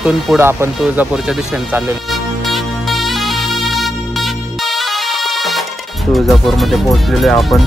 इथून पुढं आपण तुळजापूरच्या दिशेने चाललेलो. तुळजापूरमध्ये पोहोचलेलो आहे आपण.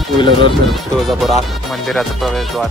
तुळजापूर मंदिराचं प्रवेशद्वार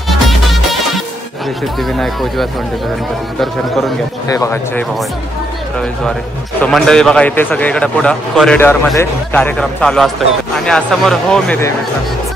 श्री सिद्धिविनायक उजव्या सोंडेचं गणपती दर्शन करून घ्या. हे बघा जय भवानी प्रवेशद्वार आहे. तो मंडळी बघा इथे सगळे इकडे पुढं कॉरिडॉर मध्ये कार्यक्रम चालू असतो आणि समोर होम आहे देवीचा.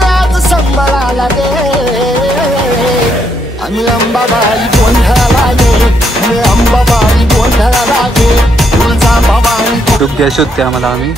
डुग्ग्या शोधते आम्हाला, आम्ही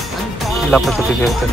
लपाछपी खेळतो.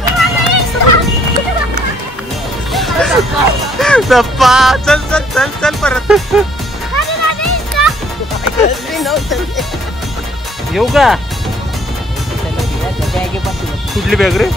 चल चल चल चल परत येऊ का? कुठली बॅग रे?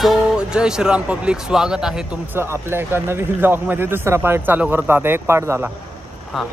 सो जय श्रीराम पब्लिक, स्वागत आहे तुमचं आपल्या एका नवीन ब्लॉगमध्ये. दुसरा पार्ट चालू करतो आता. एक पार्ट झाला. हां,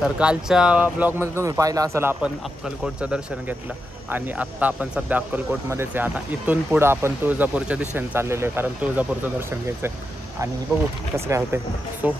तर कालच्या ब्लॉगमध्ये तुम्ही पाहिलं असेल आपण अक्कलकोटचं दर्शन घेतलं आणि आत्ता आपण सध्या अक्कलकोटमध्येच आहे. आता इथून पुढं आपण तुळजापूरच्या दिशेने चाललेलो आहे, कारण तुळजापूरचं दर्शन घ्यायचं आहे आणि बघू कसं काय होतं. सो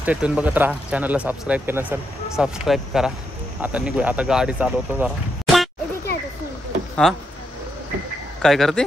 स्टेटून बघत राहा. चॅनलला सबस्क्राईब केलं असेल सबस्क्राईब करा. आता निघूया. आता गाडी चालवतो जरा. हां, काय करते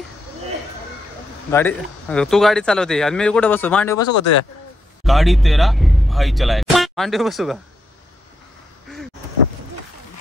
गाडी? तू गाडी चालवते आणि मी कुठे बसू? मांडीवर बसू का तुझ्या? गाडी तेरा भाई चलाय. मांडीवर बसू का?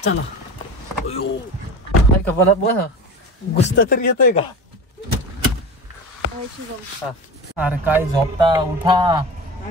चला. का मला बस गुस्ता तरी येतोय का? अरे काय झोपता, उठा.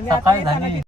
सकाळी झाली.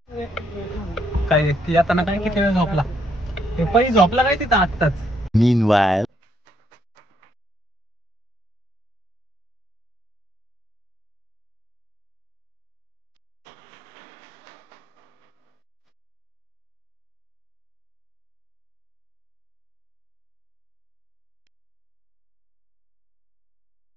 काय येताना काय किती वेळ झोपला? ते पै झोपला काय तिथं आत्ताच. Meanwhile.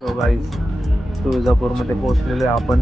तो गाईज तुळजापूरमध्ये पोहोचलेलो आहे आपण.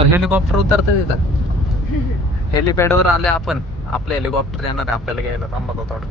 हेलिकॉप्टर उतरतं तिथं. हेलिपॅडवर आले आपण. आपलं हेलिकॉप्टर येणार आहे आपल्याला घ्यायला. थांबतो थोडं.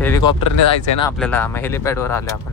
हेलिकॉप्टरने जायचंय ना आपल्याला, मग हेलिपॅडवर आले आपण.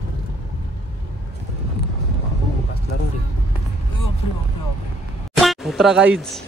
उतरा गाईज.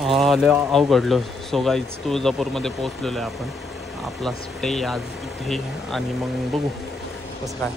अवघडलो. सो गाईज तुळजापूरमध्ये पोहोचलेलो आहे आपण. आपला स्टे आज इथे आणि मग बघू कसं काय.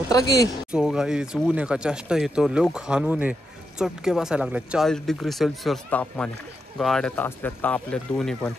उतरा की. सो गाईज ऊन आहे का चेष्टा येतो. लोक हाणून आहे. चटके बसायला लागले. 40 डिग्री सेल्सिअस तापमान आहे. गाड्या असल्या तापल्या दोन्ही पण.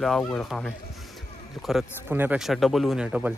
लय अवघड काम आहे खरंच. पुण्यापेक्षा डबल ऊन आहे. डबल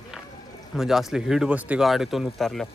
म्हणजे असली हीट बसते गाडीतून उतरल्या.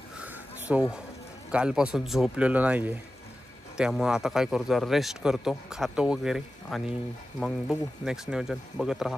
सो कालपासून झोपलेलं नाही आहे, त्यामुळं आता काय करतो जरा रेस्ट करतो, खातो वगैरे आणि मग बघू नेक्स्ट नियोजन. बघत राहा.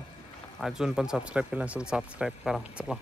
अजून पण सबस्क्राईब केलं नसेल सबस्क्राईब करा. चला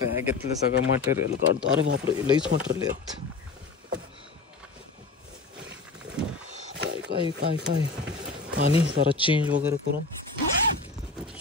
बॅगेतलं सगळं मटेरियल काढतो. अरे बापरे लईच मटेरियल आहेत. काय काय काय आणि जरा चेंज वगैरे करून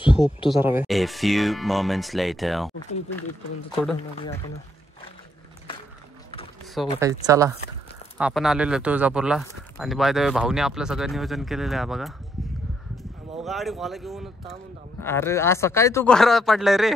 झोपतो जरा वेळ. A few moments later. So काही चला आपण आलेलो आहे तुळजापूरला आणि बाय द वे भाऊने आपलं सगळं नियोजन केलेलं आहे बघा. गाडी खोला घेऊन थांबून. अरे असं काय तू गोरा पडलाय रे.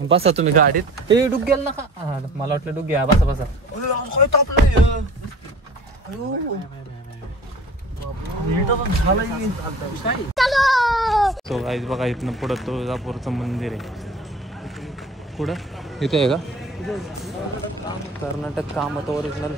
बसा तुम्ही गाडीत. ते डुग्ग्याला नका. मला वाटलं डुग्ग्या. बसा बसा. सो गाईज बघा इथनं पुढं तुळजापूरचं मंदिर आहे. कुठं इथे आहे का? कर्नाटक कामत ओरिजिनल.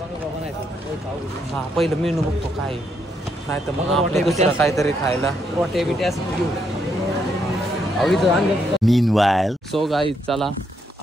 हा पहिलं मेनू बघतो काय, नाही तर मग आपल्या दुसरं काहीतरी खायला. Meanwhile. सो गाईज चला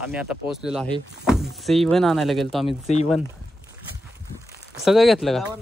आम्ही आता पोहोचलेलो आहे. जेवण आणायला गेलो आम्ही. जेवण सगळं घेतलं का?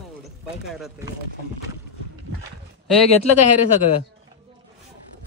हे घेतलं का हे रे सगळं?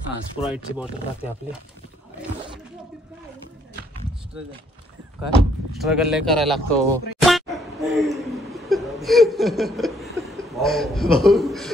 हा स्प्राईटची बॉटल राहते आपली. काय स्ट्रगल लय करायला लागतो.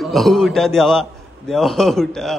भाऊ उठा देवा देवा उठा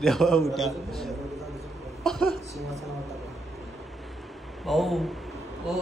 देवा उठा. भाऊ ओ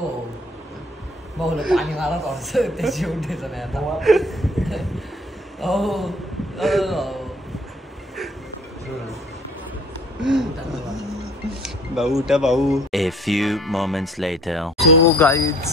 भाऊला पाणी मारा थोडंसं त्याची उठायचं नाही आता. हो भाऊ उठा भाऊ. A few moments later. So guys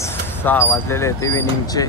6 वाजलेले आहेत इव्हिनिंगचे.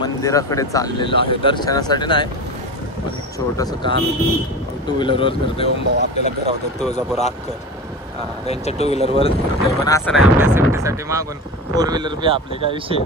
मंदिराकडे चाललेलो आहे दर्शनासाठी नाही पण छोटंसं काम 2 व्हीलरवर फिरतोय. ओम भाऊ आपल्याला फिरवतात तुळजापूर अक्कर. त्यांच्या 2 व्हीलरवरच फिरतोय पण असं नाही आपल्या सेफ्टीसाठी मागून 4 व्हीलर बी आपले काही विषय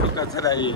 सुखाचं नाही.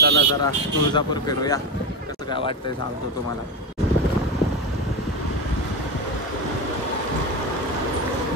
चला जरा तुळजापूर फिरूया. कसं काय वाटतंय सांगतो तुम्हाला.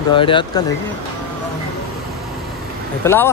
गाड्यात का लगे लावा.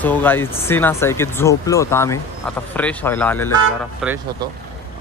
सो गाईज सीन असं आहे की झोपलो होतो आम्ही. आता फ्रेश व्हायला आलेलो आहे. जरा फ्रेश होतो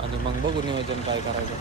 आणि मग बघू नियोजन काय करायचं.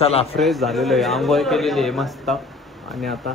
चला फ्रेश झालेलो आहे. आंघोळ केलेली आहे मस्त. आणि आता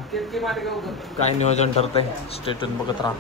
काय नियोजन ठरतंय स्टेटून बघत राहा.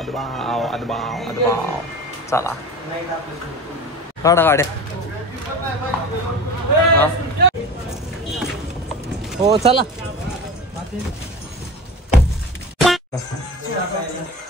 अदबाव अदबाव अदबाव. चला काढा गाड्या. हो चला.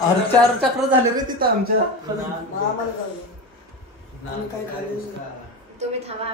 अरे 4 चक्र झाले रे तिथं आमच्या. तुम्ही थांबा.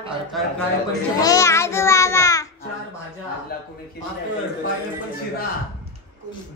4 भाज्या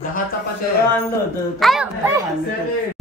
10 चपात्या.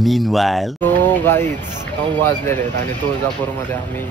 Meanwhile. तो गाईज 9 वाजलेले आहेत आणि तुळजापूरमध्ये आम्ही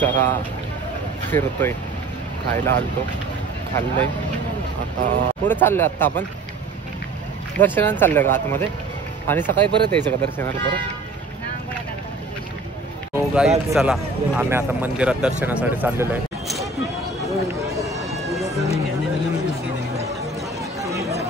जरा फिरतोय. खायला आलतो खाल्लंय. आता पुढे चाललोय. आता आपण दर्शनाला चाललोय का आतमध्ये आणि सकाळी परत यायचं का दर्शनाला परत. हो गाईज चला आम्ही आता मंदिरात दर्शनासाठी चाललेलो आहे.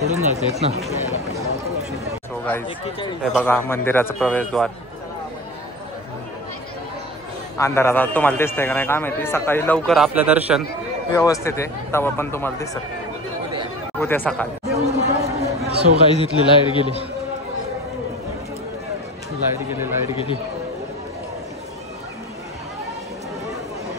पुढून जायचं आहेत ना. हो गाईज हे बघा मंदिराचं प्रवेशद्वार. अंधारात तुम्हाला दिसतंय का नाही काय माहिती. सकाळी लवकर आपलं दर्शन व्यवस्थित आहे तेव्हा पण तुम्हाला दिसत उद्या सकाळी. सो गाईज इथली लाईट गेली.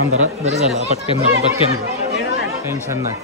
अंधारात बरं झालं. पटकन टेन्शन नाही.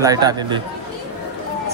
लाईट आलेली.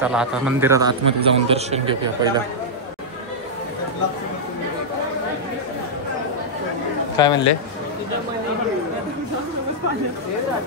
चला आता मंदिरात आतमध्ये जाऊन दर्शन घेऊया पहिलं. काय म्हणले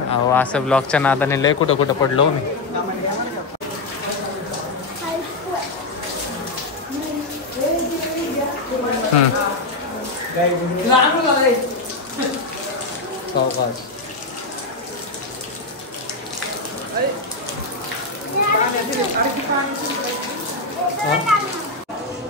अहो असं ब्लॉगच्या नादाने लय कुठं कुठं पडलो मी.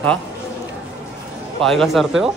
हा पाय घसरतोय हो.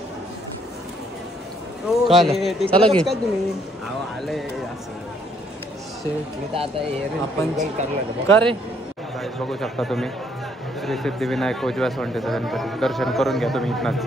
काय चला की आपण का रे. बघू शकता तुम्ही श्री सिद्धिविनायक उजव्या सोंडेचा गणपती. दर्शन करून घ्या तुम्ही इथनच.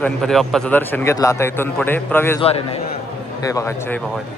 गणपती बाप्पाचं दर्शन घेतलं. आता इथून पुढे प्रवेशद्वारे नाही. हे बघा जय भवानी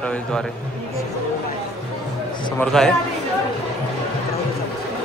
प्रवेशद्वारे समोर काय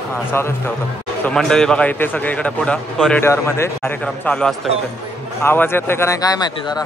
हा चालूच ठेवतो. सो मंडळी बघा इथे सगळीकडे पुढं कॉरिडॉरमध्ये कार्यक्रम चालू असतो. इथे आवाज येतोय का नाही काय माहिती. जरा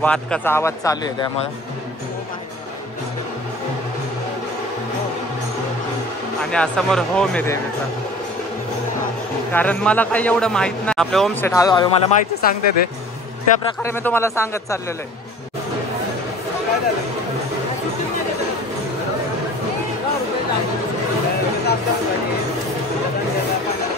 वादकाचा आवाज चालू आहे त्यामुळे. आणि समोर होम आहे देवीचा. कारण मला काही एवढं माहित नाही. आपले होम सेट हळूहळू मला माहिती सांगते ते त्या प्रकारे मी तुम्हाला सांगत चाललेलं आहे.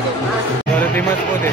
गर्दी मजबूत आहे.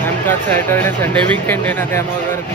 नेमका सॅटर्डे संडे वीकेंड आहे ना, त्यामुळे गर्दी.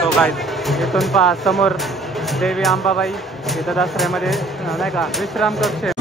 तो काय इथून पहा समोर देवी अंबाबाई इथं दसऱ्यामध्ये नाही का विश्राम कक्ष आहे.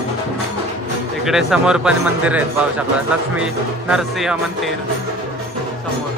इकडे समोर पण मंदिर आहेत पाहू शकता. लक्ष्मी नरसिंह मंदिर समोर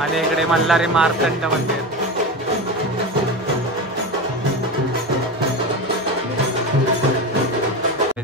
आणि इकडे मल्हारी मार्तंड मंदिर.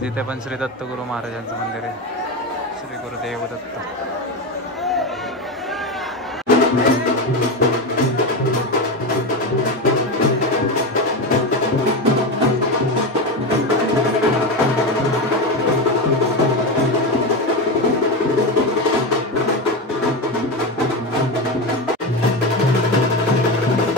जिथे पण श्री दत्तगुरु महाराजांचं मंदिर आहे. श्री गुरुदेव दत्त.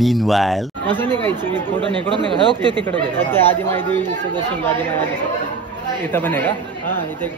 Meanwhile, असं निघायचं कुठं इकडून नाही का? ते तिकडे गेलं. ते आदिमाई देवीचं दर्शन आदिमाई आदिशक्ती. इथं पण आहे का? हा इथे एक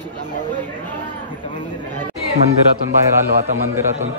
मंदिरातून बाहेर आलो आता. मंदिरातून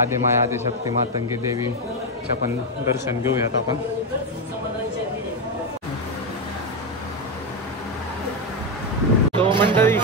आदिमाय आदिशक्ती मातंगी देवीच्या पण दर्शन घेऊयात आपण. तो मंडळी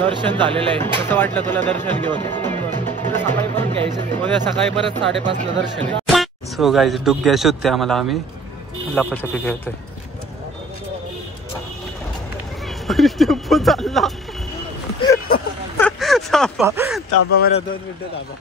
दर्शन झालेलं आहे. कसं वाटलं तुला दर्शन घेऊन? सकाळी करून घ्यायचं. उद्या सकाळी परत 5:30ला दर्शन आहे. सो गाईज डुग्ग्या शोधते आम्हाला. आम्ही लपाछपी खेळतोय. टेम्पो चालला. थांबा बरं 2 मिनिटं थांबा.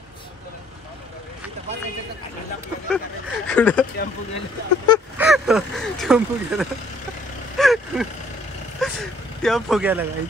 टेम्पो गेला गाईज.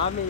आम्ही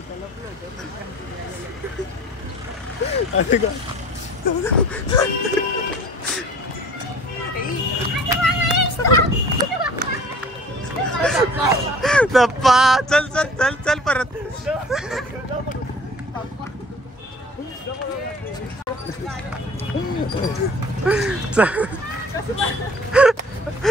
दप्पा चल चल चल चल परत.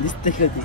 दिसते कधी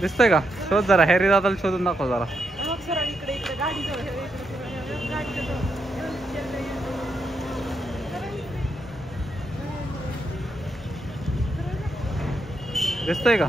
दिसतंय का? शोध जरा. हॅरी दादाला शोधून दाखव जरा. दिसतंय का?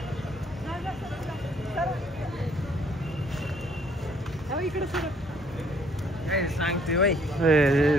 सांगते बाई.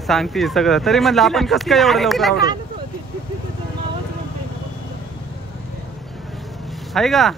सांगते सगळं. तरी म्हणलं आपण कसं काय एवढं लवकर आवडू आहे का?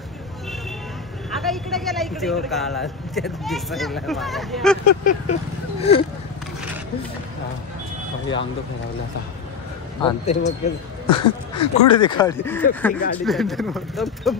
काळा दिसायला अंग फिरावलं आता. कुठे ते गाडी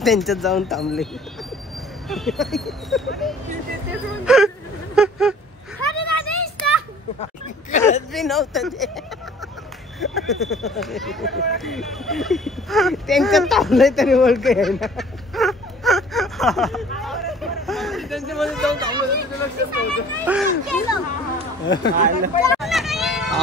त्यांच्यात जाऊन थांबले. नव्हतं ते त्यांच्यात थांबलंय तरी ओळख आहे ना.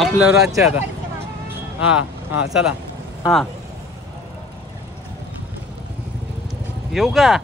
आपल्यावर आजच्या आता. हा हा चला. हा येऊ का?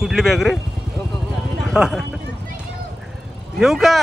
कुठली बॅग रे? येऊ का?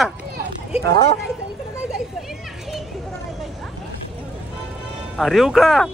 अरे येऊ का?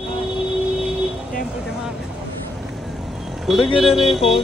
कुठे गेले रे कोण?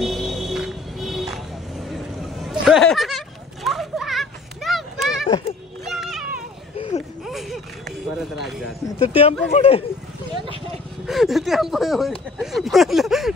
तर टेम्पो कुठे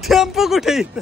टेम्पो कुठे इथं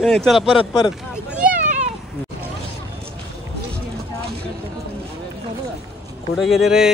ए चला परत परत कुठे गेले रे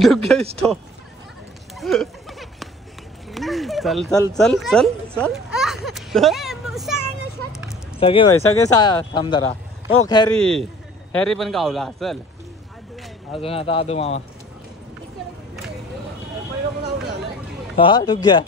डुग्गे स्टॉप चल चल चल चल चल सगळे भाई सगळे थांब जरा हो खॅरी खॅरी पण गावला चल अजून आता आदू मामा हा डुग्ग्या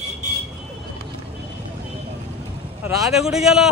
राधे कुठे गेला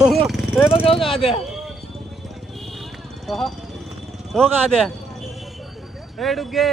हे बघ हो का द्या हो का द्या हे डुग्गे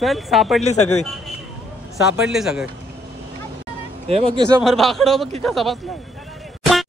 चल सापडली सगळी हे बघ की समोर बाकडा बघ की कसा बसला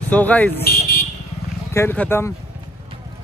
सो गाइस खेल खत्म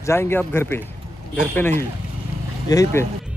जाएंगे अब घर पे नहीं यहीं पे